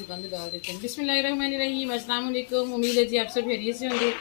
गंद डाल देते हैं। बिस्मिल्लाहिर्रहमानिर्रहीम, अस्सलाम वालेकुम। उम्मीद है जी आप सब खैरियत से होंगे।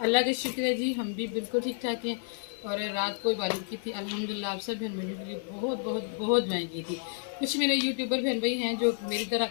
अल्लाह का शुक्र है जी, हम भी बिल्कुल ठीक ठाक हैं। और रात को इबादत की थी अल्हम्दुलिल्लाह। आप सब बहन भाइयों के लिए बहुत बहुत बहुत दुआएं की थी। कुछ मेरे यूट्यूबर बहन भाई हैं जो मेरी तरह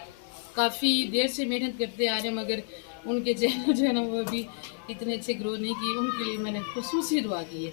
काफ़ी देर से मेहनत करते आ रहे हैं, मगर उनके चैनल जो है ना वो अभी इतने अच्छे ग्रो नहीं किए। उनके लिए मैंने खुसूसी दुआ की है।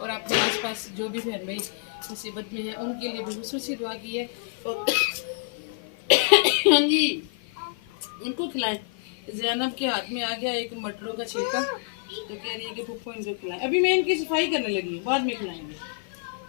और अपने आसपास जो भी बहन भाई मुसीबत में हैं उनके लिए भी खुसूसी दुआ की है। तो हाँ जी, इनको खिलाएं। जैनब के हाथ में आ गया एक मटरों का छिलका, तो कह रही है कि पुप्पो इनको खिलाएं। अभी मैं इनकी सफाई करने लगी हूँ, बाद में खिलाएंगे,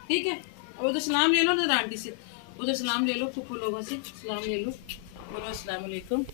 ठीक है। और उधर सलाम ले लो ना आंटी से, उधर सलाम ले लो, पुप्पो लोगों से सलाम ले लो, बोलो अस्सलाम वालेकुम।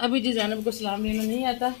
अभी जी जैनब को सलाम लेना नहीं आता,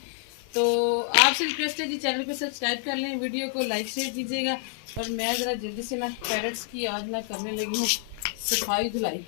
तो आपसे रिक्वेस्ट है जी चैनल को सब्सक्राइब कर लें, वीडियो को लाइक शेयर कीजिएगा। और मैं ज़रा जल्दी से ना पैरट्स की आज ना करने लगी हूँ सफाई धुलाई।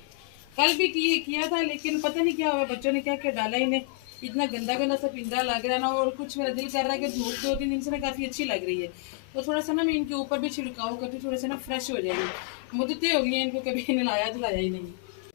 कल भी किया था, लेकिन पता नहीं क्या हुआ, बच्चों ने क्या क्या डाला इन्हें, इतना गंदा गंदा सा पिंडा लग रहा है ना। और कुछ मेरा दिल कर रहा है कि धूप 2-3 दिन से ना काफ़ी अच्छी लग रही है, तो थोड़ा सा ना मैं इनके ऊपर भी छिड़काव करती हूँ, थोड़े से ना फ्रेश हो जाएंगे। मुद्दतें हो गई हैं इनको कभी नहलाया धुलाया ही नहीं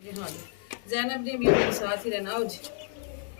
जी। हाँ जी, जैनब जी मेरे साथ ही रहना। आओ जी,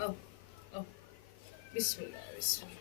आओ आओ, बिस्मिल्लाह बिस्मिल्लाह।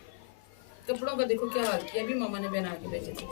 कपड़ों का देखो क्या हाल किया, अभी मामा ने बना के भेजे थे।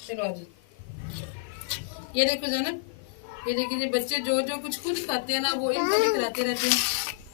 चलो आज ये देखो जैनब, ये देखिए बच्चे जो जो कुछ खुद खाते हैं ना वो इनको भी खिलाते रहते हैं,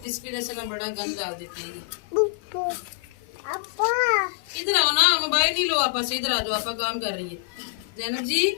इसकी वजह से ना बड़ा गंद डाल देते हैं। इधर आओ ना, मोबाइल नहीं लो आपस से, इधर आ जाओ, आपा काम कर रही है जैनब जी।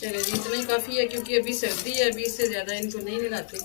चले जी, इतना ही काफी है क्योंकि अभी सर्दी है, अभी इससे ज्यादा इनको नहीं नहलाते।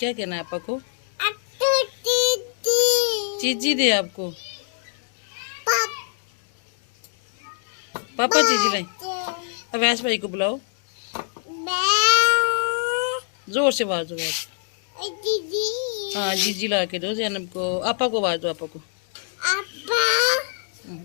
क्या कहना है आपा को? चीजी दे आपको, पापा चीजी लाए। अवैस भाई को बुलाओ, जोर से आवाज दो। हाँ जीजी ला के दो जैनब को। आपा को आवाज दो, आपा को।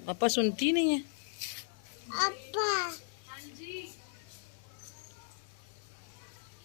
आपा सुनती नहीं है।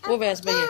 वो वैस भैया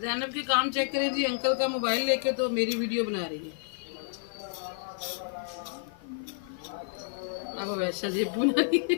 जैनब के काम चेक करें जी, अंकल का मोबाइल लेके तो मेरी वीडियो बना रही है। अब वैसा जी बना रही है।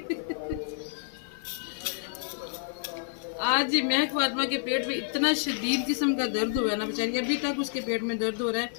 आज जी महक फातिमा के पेट में इतना शदीद किस्म का दर्द हुआ है ना, बेचारी अभी तक उसके पेट में दर्द हो रहा है।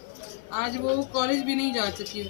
आज वो कॉलेज भी नहीं जा सकी,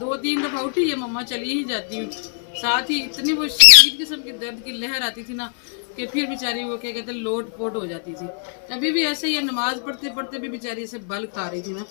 2-3 दफा उठी है, मम्मा चली ही जाती हूँ। साथ ही इतनी वो शदीद किस्म की दर्द की लहर आती थी ना कि फिर बेचारी वो क्या कहते हैं लोट पोट हो जाती थी। अभी भी ऐसे ही है, नमाज पढ़ते पढ़ते भी बेचारी ऐसे बल खा रही थी ना।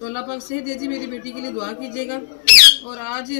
तो अल्लाह पाक सेहत दे जी, मेरी बेटी के लिए दुआ कीजिएगा। और आज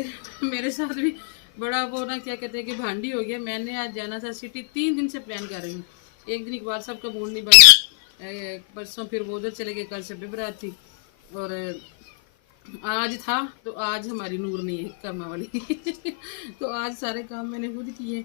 मेरे साथ भी बड़ा वो ना क्या कहते हैं कि भांडी हो गया। मैंने आज जाना था सिटी, 3 दिन से प्लान कर रही हूँ। एक दिन इकबाल साहब का मूड नहीं बना, परसों फिर वो उधर चले गए, कल शब बरात थी, और आज था तो आज हमारी नूर नहीं है काम वाली तो आज सारे काम मैंने खुद किए,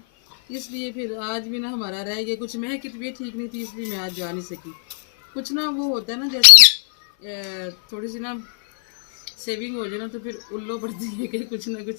इसलिए फिर आज भी ना हमारा रह गया। कुछ मैं की तबीयत ठीक नहीं थी, इसलिए मैं आज जा नहीं सकी। कुछ ना वो होता है ना, जैसे थोड़ी सी ना सेविंग हो जाए ना तो फिर उल्लो पड़ती है कि कुछ ना कुछ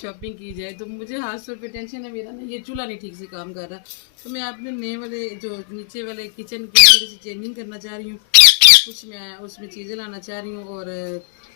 शॉपिंग की जाए। तो मुझे खास तौर पे टेंशन है, मेरा ना ये चूल्हा नहीं ठीक से काम कर रहा, तो मैं अपने नए वाले जो नीचे वाले किचन की थोड़ी सी चेंजिंग करना चाह रही हूँ। कुछ मैं उसमें चीज़ें लाना चाह रही हूँ और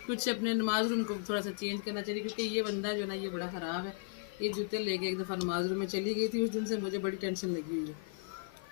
कुछ अपने नमाज रूम को थोड़ा सा चेंज करना चाह रही हूँ, क्योंकि ये बंदा जो है ना ये बड़ा ख़राब है। ये जूते लेके एक दफ़ा नमाज रूम में चली गई थी, उस दिन से मुझे बड़ी टेंशन लगी हुई है।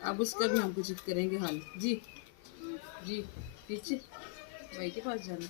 अब उसका भी हम कुछ करेंगे हाल। जी जी पीछे भाई के पास जाना,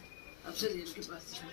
अफसर जी के पास जाना।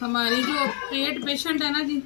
हमारी जो पेट पेशेंट है ना जी,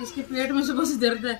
जिसके पेट में सुबह से दर्द है,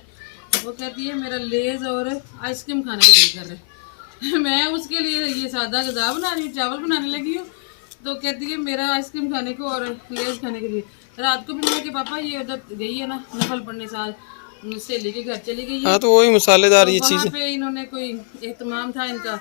वो कहती है मेरा लेज और आइसक्रीम खाने का दिल कर रहा है। मैं उसके लिए ये सादा गज़ा बना रही हूँ, चावल बनाने लगी हूँ, तो कहती है मेरा आइसक्रीम खाने को और लेज खाने के लिए। रात को भी मैं कि पापा ये उधर गई है ना नफल पढ़ने, साल सहेली के घर चली गई है। हाँ तो वही मसालेदार तो ये वहाँ चीज़। पे इन्होंने कोई एहतमाम था इनका,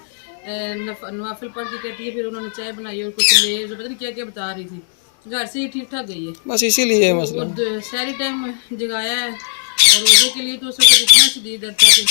नवाफिल पढ़ के कहती है, फिर उन्होंने चाय बनाई और कुछ लेज पता नहीं क्या क्या बता रही थी। घर से ही ठीक ठाक गई है, बस इसीलिए तो मसला। वो सारी टाइम जगाया है और रोजे के लिए तो उसे कुछ इतना शदीद दर्द था कि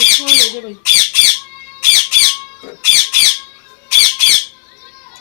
इसको ले जाओ भाई।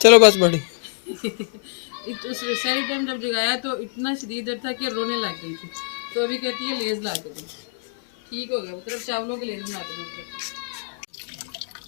चलो बस बड़ी। उस सारी टाइम जब जगाया तो इतना शदीद दर्द था कि रोने लग गई थी। तो अभी कहती है लेज ला के दो, ठीक हो गया। वो तरफ चावलों के लेज बना के।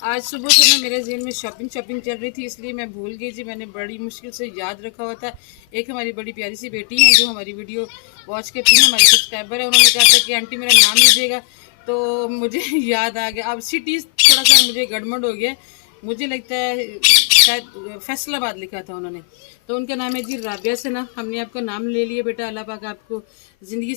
आज सुबह से ना मेरे जहन में शॉपिंग चल रही थी, इसलिए मैं भूल गई जी। मैंने बड़ी मुश्किल से याद रखा हुआ था। एक हमारी बड़ी प्यारी सी बेटी है जो हमारी वीडियो वॉच करती है, हमारी सब्सक्राइबर है, उन्होंने कहा था कि आंटी मेरा नाम लीजिएगा, तो मुझे याद आ गया। अब सिटी थोड़ा सा मुझे गड़बड़ हो गया, मुझे लगता है शायद फैसलाबाद लिखा था उन्होंने, तो उनका नाम है जी राबिया से ना। हमने आपका नाम ले लिया बेटा, अल्लाह पाक आपको ज़िंदगी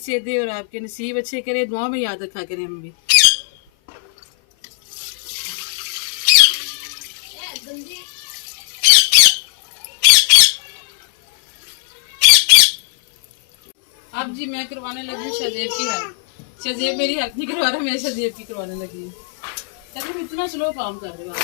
से दे और आपके नसीब अच्छे करे, दुआ में याद रखा करें हम भी। अब जी मैं करवाने लगी हूँ शहजेब की हेल्प। शहजेब मेरी हेल्प नहीं करवा रहा, मैं शहजेब की करवाने लगी हूँ। कहते तुम इतना स्लो काम कर रहे हो आप।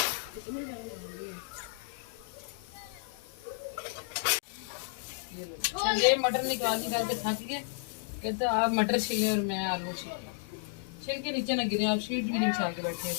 शहजेब मटर निकाल के थक गए, कहते आप मटर छीलें और मैं आलू छील। छिल के नीचे न गिरे, आप शीट भी नहीं बिछा के बैठे।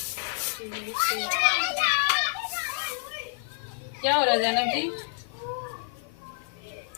क्या हो रहा है जैनब जी?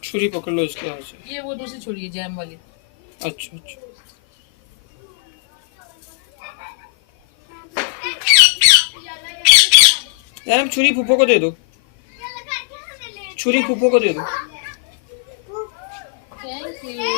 छुरी पकड़ लो इसके हाथ से। ये वो दूसरी छुरी है जैम वाली। अच्छा अच्छा। यार छुरी फूफो को दे दो, छुरी फूफो को दे दो।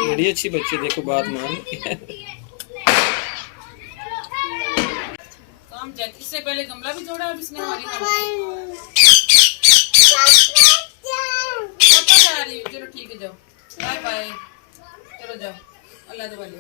बड़ी अच्छी बच्ची, देखो बात मान। काम जाए, इससे पहले गमला भी तोड़ा, अब इसने हमारी जा रही हूँ। चलो ठीक है, जाओ बाय बाय, चलो जाओ, अल्लाह के वाले।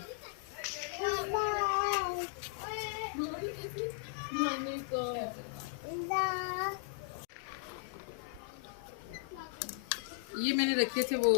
ये मैंने रखे थे वो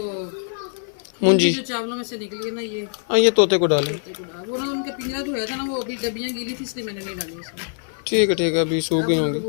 मुंजी जो चावलों में से निकली है ना, ये हाँ ये तोते को डालें। वो ना उनका पिंजरा धोया था ना, वो अभी डब्बियाँ गीली थी इसलिए मैंने नहीं डाली इसमें। ठीक है अभी सूख गई होंगी,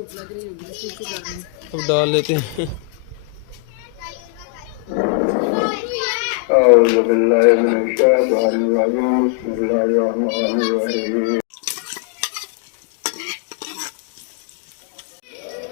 अब डाल लेते हैं।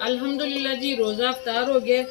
अल्हम्दुलिल्लाह जी, रोज़ा अफ्तार हो गया।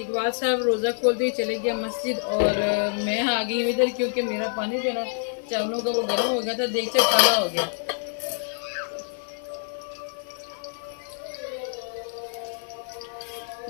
इकबाल साहब रोज़ा खोलते ही चले गया मस्जिद और मैं आ गई इधर, क्योंकि मेरा पानी जो ना चावलों का वो गर्म हो गया था, देखते काला हो गया।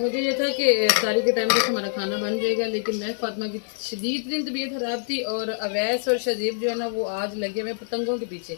मुझे ये था कि इफ्तारी के टाइम तक हमारा खाना बन जाएगा, लेकिन मैं फातिमा की शदीद दिन तबीयत ख़राब थी और अवैस और शजीब जो है ना वो आज लगे हुए पतंगों के पीछे।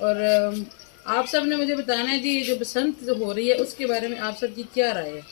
और आप सब ने मुझे बताना है जी, जो बसंत हो रही है उसके बारे में आप सब की क्या राय है।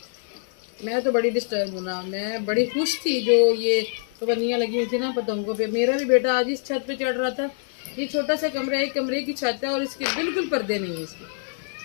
मैं तो बड़ी डिस्टर्ब हूँ ना, मैं बड़ी खुश थी जो ये पाबंदियाँ लगी हुई थी ना पतंगों पे। मेरा भी बेटा आज इस छत पे चढ़ रहा था। ये छोटा सा कमरा है, एक कमरे की छत है और इसके बिल्कुल पर्दे नहीं है इसके।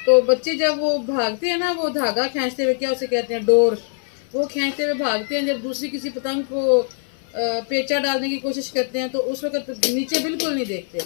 तो बच्चे जब वो भागते हैं ना, वो धागा खींचते हुए, क्या उसे कहते हैं, डोर, वो खींचते हुए भागते हैं। जब दूसरी किसी पतंग को पेचा डालने की कोशिश करते हैं तो उस वक्त नीचे बिल्कुल नहीं देखते,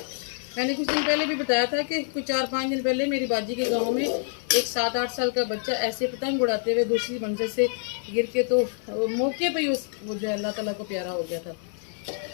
मैंने कुछ दिन पहले भी बताया था कि कुछ 4-5 दिन पहले मेरी बाजी के गांव में एक 7-8 साल का बच्चा ऐसे पतंग उड़ाते हुए दूसरी मंजिल से गिर के तो मौके पे ही वो जो है अल्लाह ताला को प्यारा हो गया था।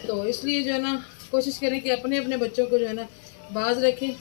तो इसलिए जो है ना कोशिश करें कि अपने अपने बच्चों को जो है ना बाज रखें।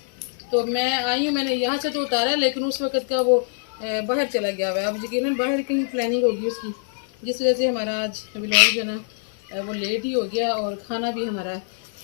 तो मैं आई हूँ, मैंने यहाँ से तो उतारा, लेकिन उस वक्त का वो बाहर चला गया हुआ है। अब यकीनन बाहर कहीं प्लानिंग होगी उसकी, जिस वजह से हमारा आज व्लॉग जो है ना वो लेट ही हो गया और खाना भी हमारा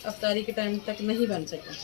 अफ्तारी के टाइम तक नहीं बन सका।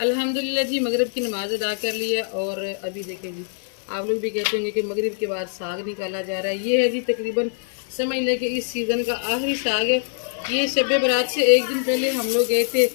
अल्हम्दुलिल्लाह जी, मगरिब की नमाज अदा कर लिया और अभी देखें जी, आप लोग भी कहते होंगे कि मगरिब के बाद साग निकाला जा रहा है। ये है जी तकरीबन समझ लें कि इस सीज़न का आखिरी साग है। ये शब बारात से एक दिन पहले हम लोग गए थे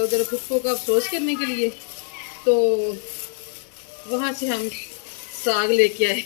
उधर फुफ्फो का अफसोस करने के लिए, तो वहाँ से हम साग लेके आए,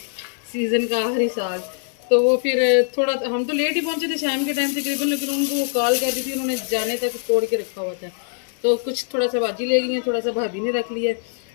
सीज़न का आखिरी साग। तो वो फिर थोड़ा हम तो लेट ही पहुँचे थे शाम के टाइम तकरीबन, लेकिन उनको वो कॉल कर दी थी, उन्होंने जाने तक तोड़ के रखा हुआ था। तो कुछ थोड़ा सा भाजी ले गई है, थोड़ा सा भाभी ने रख लिया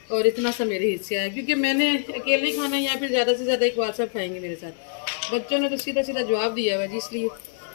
और इतना सा मेरे हिस्से आया, क्योंकि मैंने अकेले खाना या फिर ज़्यादा से ज़्यादा एक बार सब खाएंगे मेरे साथ। बच्चों ने तो सीधा सीधा जवाब दिया हुआ जी, इसलिए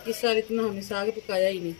इस साल इतना हमने साग पकाया ही नहीं।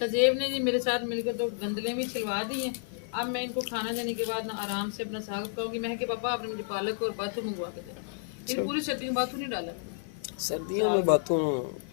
शजेब ने जी मेरे साथ मिलकर तो गंदलें भी छिलवा दी हैं। अब मैं इनको खाना देने के बाद ना आराम से अपना साग पकाऊंगी। मैं कि पापा आपने मुझे पालक और बाथू मंगवा के दे, इन पूरी सर्दी में बाथू नहीं डाला, सर्दियों में बातों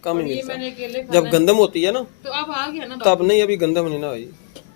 कम ही ये मिलता मैंने अकेले जब खाना गंदम होती है ना, तो अब आ गया ना तब नहीं, अभी गंदम नहीं ना आई।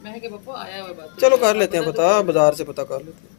मैं कि पापा आया हुआ बात। चलो कर लेते हैं पता, बाजार से पता कर लेते हैं।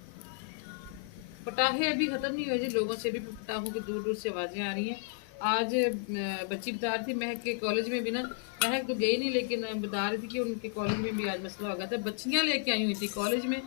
पटाखे अभी खत्म नहीं हुए जी, लोगों से भी पटाखों की दूर दूर से आवाजें आ रही हैं। आज बच्ची बता रही थी महक के कॉलेज में भी ना, महक तो गई नहीं लेकिन बता रही थी कि उनके कॉलेज में भी आज मसला हो गया था। बच्चियां लेके आई हुई थी कॉलेज में,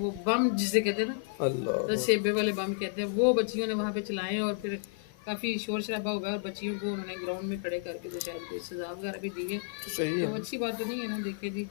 वो बम जिसे कहते हैं ना, अल्लाह, तो सेबे वाले बम कहते हैं, वो बच्चियों ने वहाँ पे चलाए और फिर काफ़ी शोर शराबा हुआ और बच्चियों को उन्होंने ग्राउंड में खड़े करके तो शायद कोई सजा वगैरह भी दी है। सही है। तो अच्छी बात तो नहीं है ना। देखे जी,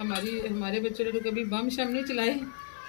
हमारे बच्चों ने तो कभी बम शम नहीं चलाए,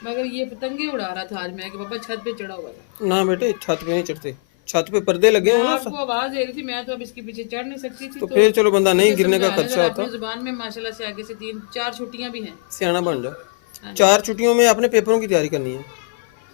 मगर ये पतंगे उड़ा रहा था आज। मैं कि पापा छत पे चढ़ा हुआ था। ना बेटे, छत पे नहीं चढ़ते, छत पे पर्दे लगे हो ना, आपको आवाज दे रही थी, मैं तो अब इसके पीछे चढ़ नहीं सकती थी। तो फिर चलो बंदा नहीं गिरने का समझाया खर्चा जरा, होता। अपनी जुबान में माशाल्लाह से आगे से 3-4 छुट्टियां भी हैं। सियाना बन जाओ। 4 छुट्टियों में अपने पेपरों की तैयारी करनी है,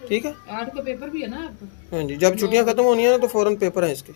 ठीक है? 8 का पेपर भी है ना आपका? हाँ जी, जब छुट्टियां खत्म होनी है ना तो फौरन पेपर है इसके।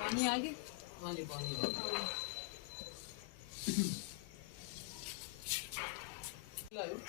पानी आ गया? हाँ जी, पानी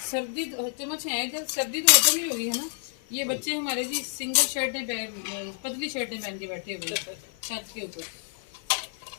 सर्दी तो चम्मच है इधर, सर्दी तो खत्म ही होगी है ना। ये बच्चे हमारे जी सिंगल शर्टें पहन, पतली शर्टें पहन के बैठे हुए हैं छत के ऊपर।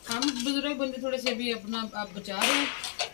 हम बुजुर्ग बंदे थोड़े से अभी अपना आप बचा रहे हैं,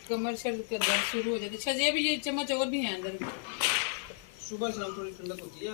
कमर शर्ट का दर्द शुरू हो जाती है। अच्छा भी ये चम्मच और भी हैं अंदर, सुबह शाम थोड़ी ठंडक होती है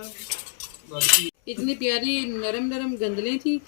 बाकी। इतनी प्यारी नरम नरम गंदलें थी,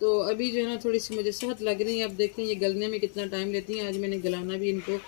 तो अभी जो है ना थोड़ी सी मुझे सेहत लग रही है। अब देखते हैं ये गलने में कितना टाइम लेती हैं। आज मैंने गलाना भी इनको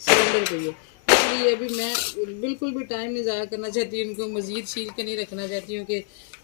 सिलेंडर पे है, इसलिए अभी मैं बिल्कुल भी टाइम नहीं ज़ाया करना चाहती, इनको मज़ीद छील के नहीं रखना चाहती हूँ कि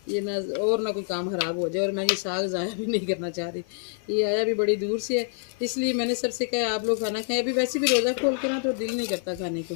ये ना और ना कोई काम ख़राब हो जाए। और मैं ये साग ज़ाया भी नहीं करना चाह रही, ये आया भी बड़ी दूर से है, इसलिए मैंने सबसे कहा आप लोग खाना खाएं। अभी वैसे भी रोज़ा खोल के ना तो दिल नहीं करता खाने को,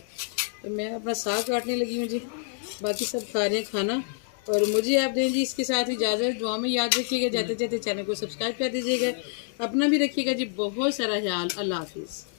तो मैं अपना साग काटने लगी हूँ जी, बाकी सब खा रहे हैं खाना। और मुझे आप दें जी इसके साथ इजाज़त। दुआ में याद रखिएगा, जाते जाते चैनल को सब्सक्राइब कर दीजिएगा, अपना भी रखिएगा जी बहुत सारा ख्याल। अल्लाह हाफिज़।